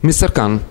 Mr. Kaan,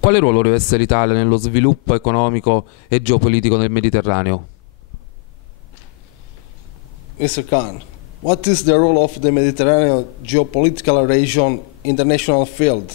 quale ruolo riveste l'Italia nello sviluppo economico e geopolitico del Mediterraneo? Mr. Kaan, what is the role of the Mediterranean geopolitical region in the national field?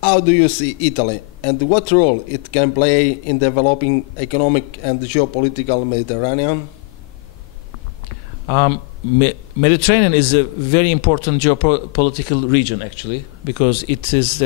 How do you see Italy, and what role it can play in developing economic and geopolitical Mediterranean? Mediterranean is a very important geopolitical region, actually, because it is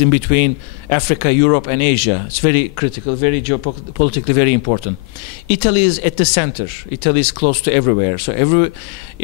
in between Africa, Europe, and Asia. It's very critical, very geopolitically very important. Italy is at the center. Italy is close to everywhere. So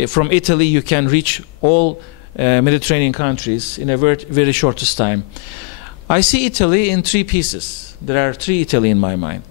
from Italy you can reach all Mediterranean countries in a very shortest time. I see Italy in three pieces. There are three Italy in my mind.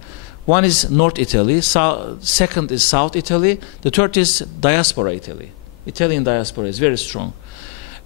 One is North Italy, second is South Italy, the third is diaspora Italy. Italian diaspora is very strong.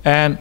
And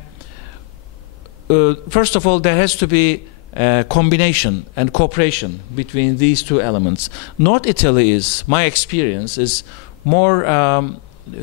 first of all, there has to be a combination and cooperation between these two elements. North Italy is, my experience, is more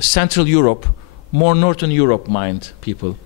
Central Europe, more Northern Europe mind people.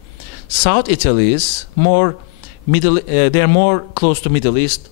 South Italy is more they're more close to Middle East,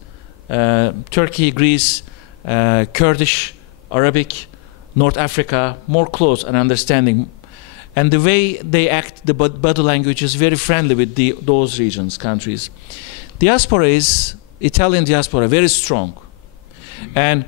Turkey, Greece, Kurdish, Arabic, North Africa, more close and understanding. And the way they act, the body language is very friendly with those regions, countries. Diaspora is, Italian diaspora, very strong. And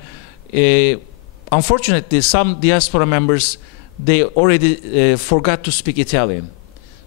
unfortunately, some diaspora members, they already forgot to speak Italian.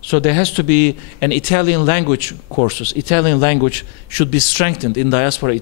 So there has to be an Italian language courses. Italian language should be strengthened in diaspora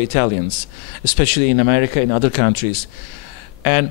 Italians, especially in America and other countries. And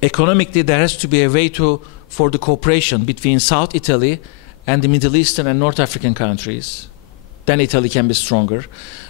economically, there has to be a way for the cooperation between South Italy and the Middle Eastern and North African countries. Then Italy can be stronger.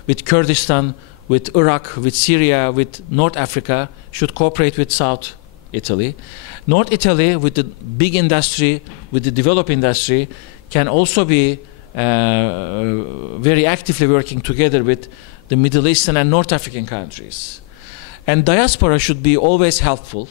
With Kurdistan, with Iraq, with Syria, with North Africa, should cooperate with South Italy. North Italy, with the big industry, with the developed industry, can also be very actively working together with the Middle Eastern and North African countries. And diaspora should be always helpful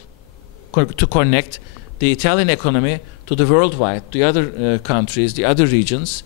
to connect the Italian economy to the worldwide, the other countries, the other regions.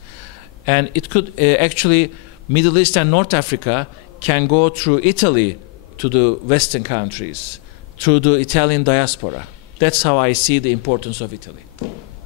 And it could actually, Middle East and North Africa can go through Italy to the Western countries, through the Italian diaspora. That's how I see the importance of Italy.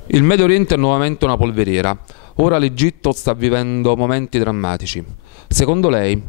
Il Medio Oriente è nuovamente una polveriera. Ora l'Egitto sta vivendo momenti drammatici. Secondo lei,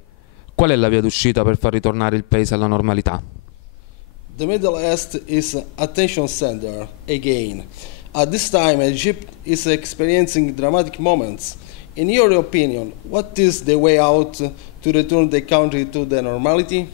qual è la via d'uscita per far ritornare il paese alla normalità? The Middle East is attention center again. At this time, Egypt is experiencing dramatic moments. In your opinion, what is the way out to return the country to the normality?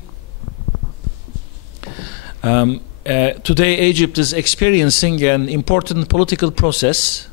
Today, Egypt is experiencing an important political process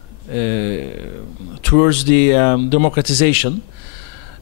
towards the democratization.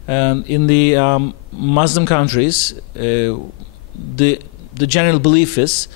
In the Muslim countries, the general belief is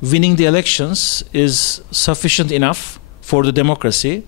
winning the elections is sufficient enough for the democracy,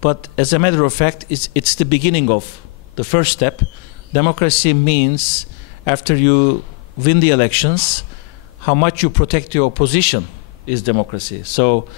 but as a matter of fact, it's the beginning of the first step. Democracy means after you win the elections, how much you protect your opposition is democracy. So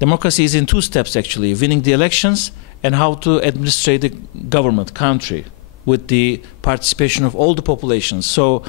democracy is in two steps, actually, winning the elections and how to administrate the government, country, with the participation of all the populations. So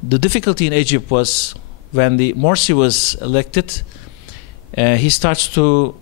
the difficulty in Egypt was when the Morsi was elected, he starts to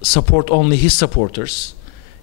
support only his supporters.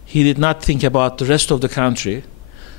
He did not think about the rest of the country,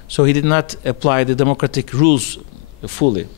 so he did not apply the democratic rules fully.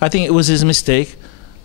I think it was his mistake,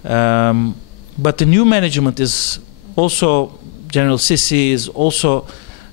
but the new management is also, General Sisi is also,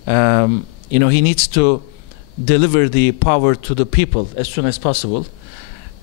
he needs to deliver the power to the people as soon as possible.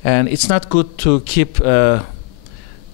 And it's not good to keep Egypt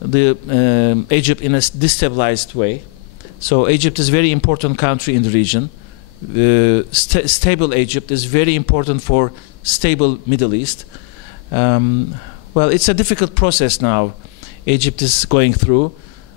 in a destabilized way. So Egypt is a very important country in the region. Stable Egypt is very important for stable Middle East. Well, it's a difficult process now Egypt is going through,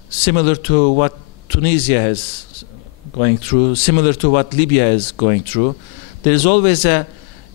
similar to what Tunisia is going through, similar to what Libya is going through. There is always a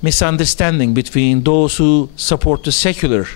misunderstanding between those who support the secular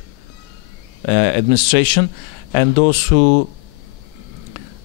administration and those who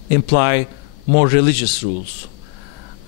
imply more religious rules.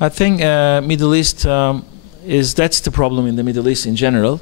I think Middle East that's the problem in the Middle East in general.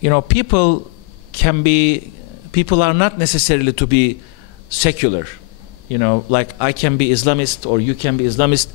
You know, people are not necessarily to be secular. You know, like I can be Islamist or you can be Islamist,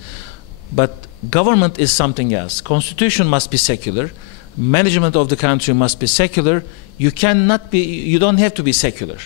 but government is something else. Constitution must be secular. Management of the country must be secular. You don't have to be secular.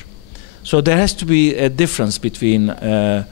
So there has to be a difference between the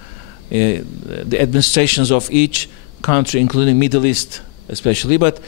administrations of each country, including Middle East especially. But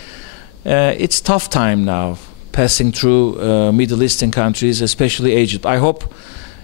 it's tough time now passing through Middle Eastern countries, especially Egypt. I hope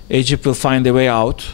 Egypt will find a way out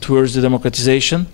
towards the democratization.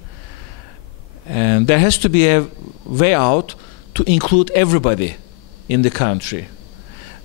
And there has to be a way out to include everybody in the country.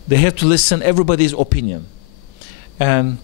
They have to listen everybody's opinion. And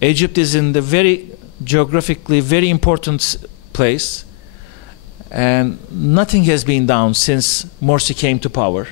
Egypt is in the geographically very important place, and nothing has been done since Morsi came to power.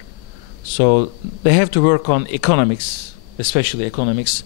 So they have to work on economics, especially economics,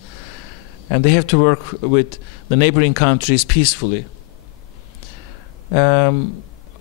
and they have to work with the neighboring countries peacefully.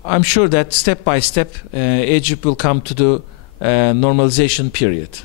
I'm sure that step by step Egypt will come to the normalization period.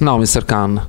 Now, Mr. Kaan,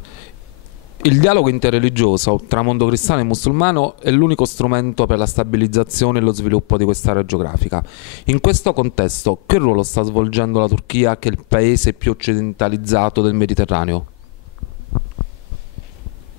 il dialogo interreligioso tra mondo cristiano e musulmano è l'unico strumento per la stabilizzazione e lo sviluppo di quest'area geografica. In questo contesto, che ruolo sta svolgendo la Turchia, che è il paese più occidentalizzato del Mediterraneo?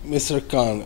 Mr. Kaan,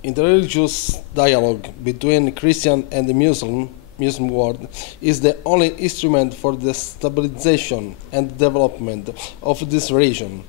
interreligious dialogue between Christian and the Muslim world is the only instrument for the stabilization and development of this region.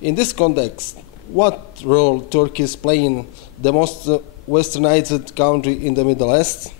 In this context, what role Turkey is playing, the most westernized country in the Middle East?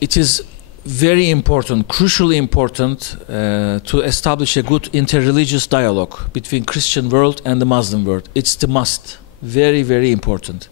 It is very important, crucially important, to establish a good interreligious dialogue between Christian world and the Muslim world. It's the must. Very, very important.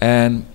And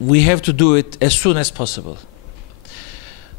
we have to do it as soon as possible.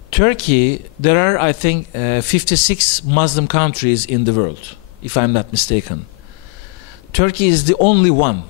Turkey, there are, I think, 56 Muslim countries in the world, if I'm not mistaken. Turkey is the only one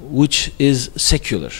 which is secular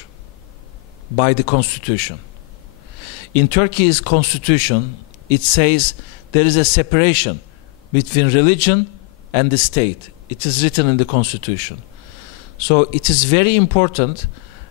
by the constitution. In Turkey's constitution, it says there is a separation between religion and the state. It is written in the constitution. So it is very important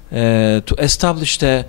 to establish a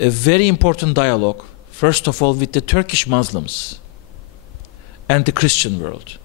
very important dialogue, first of all, with the Turkish Muslims and the Christian world.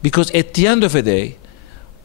Because at the end of the day,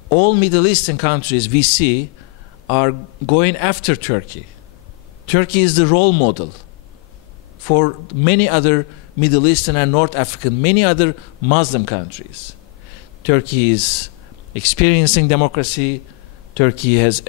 all Middle Eastern countries we see are going after Turkey. Turkey is the role model for many other Middle Eastern and North African, many other Muslim countries. Turkey is experiencing democracy. Turkey has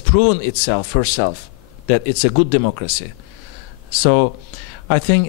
proven herself that it's a good democracy. So I think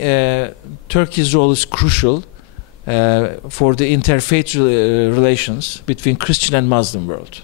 Turkey's role is crucial for the interfaith relations between Christian and Muslim world.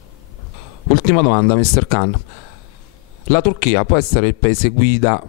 Ultima domanda, Mr. Kaan. La Turchia può essere il paese guida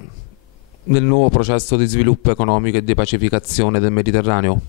nel nuovo processo di sviluppo economico e di pacificazione del Mediterraneo?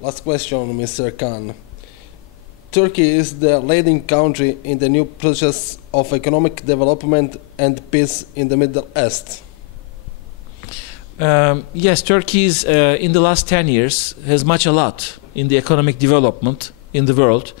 Last question, Mr. Kaan. Turkey is the leading country in the new process of economic development and peace in the Middle East. Yes, Turkey is, in the last 10 years has a lot in the economic development in the world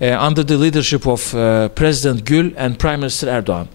under the leadership of President Gül and Prime Minister Erdogan.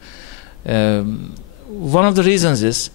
One of the reasons is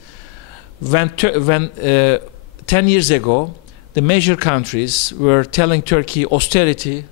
when 10 years ago the major countries were telling Turkey austerity,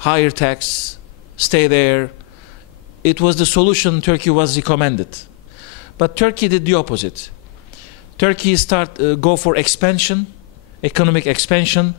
higher tax, stay there. It was the solution Turkey was recommended. But Turkey did the opposite. Turkey go for expansion, economic expansion,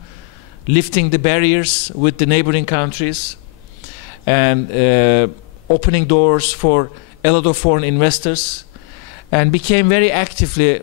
lifting the barriers with the neighboring countries, and opening doors for a lot of foreign investors, and became very actively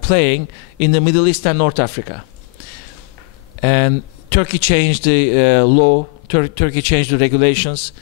playing in the Middle East and North Africa. And Turkey changed the law, Turkey changed the regulations,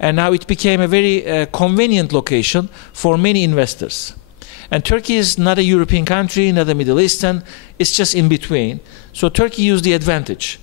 and now it became a very convenient location for many investors. And Turkey is not a European country, not a Middle Eastern, it's just in between. So Turkey used the advantage.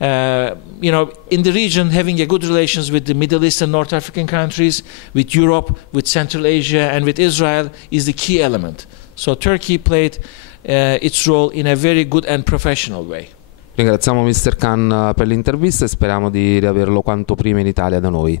In the region, having a good relations with the Middle East and North African countries, with Europe, with Central Asia, and with Israel is the key element. So Turkey played its role in a very good and professional way. Ringraziamo Mr. Kaan per l'intervista e speriamo di riaverlo quanto prima in Italia da noi.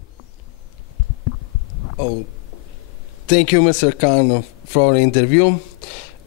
Oh, thank you, Mr. Kaan, for the interview,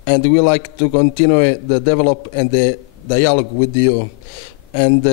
and we like to continue the develop and the dialogue with you. And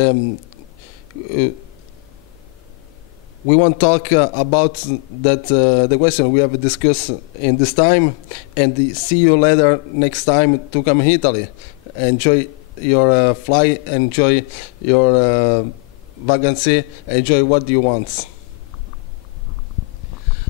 we want to talk about that the question we have discussed in this time, and see you later next time to come in Italy. Enjoy your flight, enjoy your vacancy, enjoy what you want.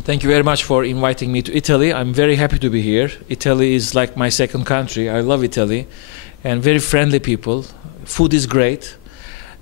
Thank you very much for inviting me to Italy. I'm very happy to be here. Italy is like my second country. I love Italy, and very friendly people. Food is great,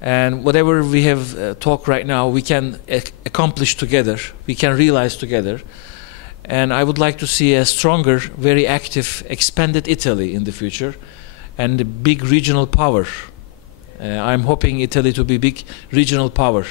and whatever we have talked right now, we can accomplish together. We can realize together. And I would like to see a stronger, very active, expanded Italy in the future, and a big regional power. I'm hoping Italy to be big regional power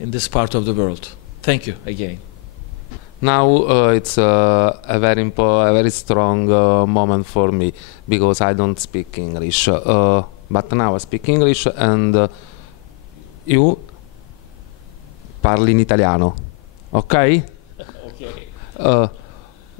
in this part of the world. Thank you again. Now it's a very strong moment for me because I don't speak English. But now I speak English and you parli in italiano, okay? Okay.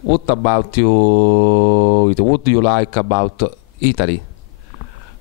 What about you? What do you like about Italy?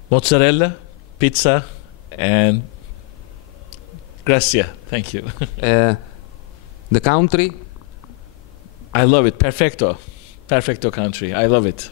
Mozzarella, pizza, and grazie. Thank you. The country? I love it. Perfecto. Perfecto country. I love it.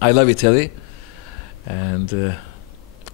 I love Italy. And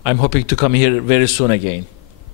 I'm hoping to come here very soon again.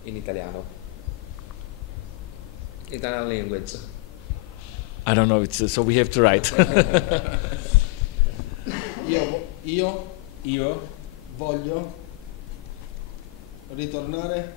In italiano. Italian language. I don't know. So we have to write. Io voglio ritornare.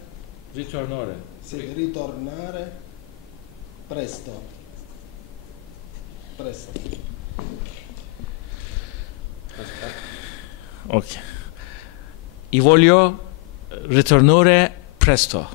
Ritornare. Sì, ritornare presto. Presto. Ok. Io voglio ritornare presto.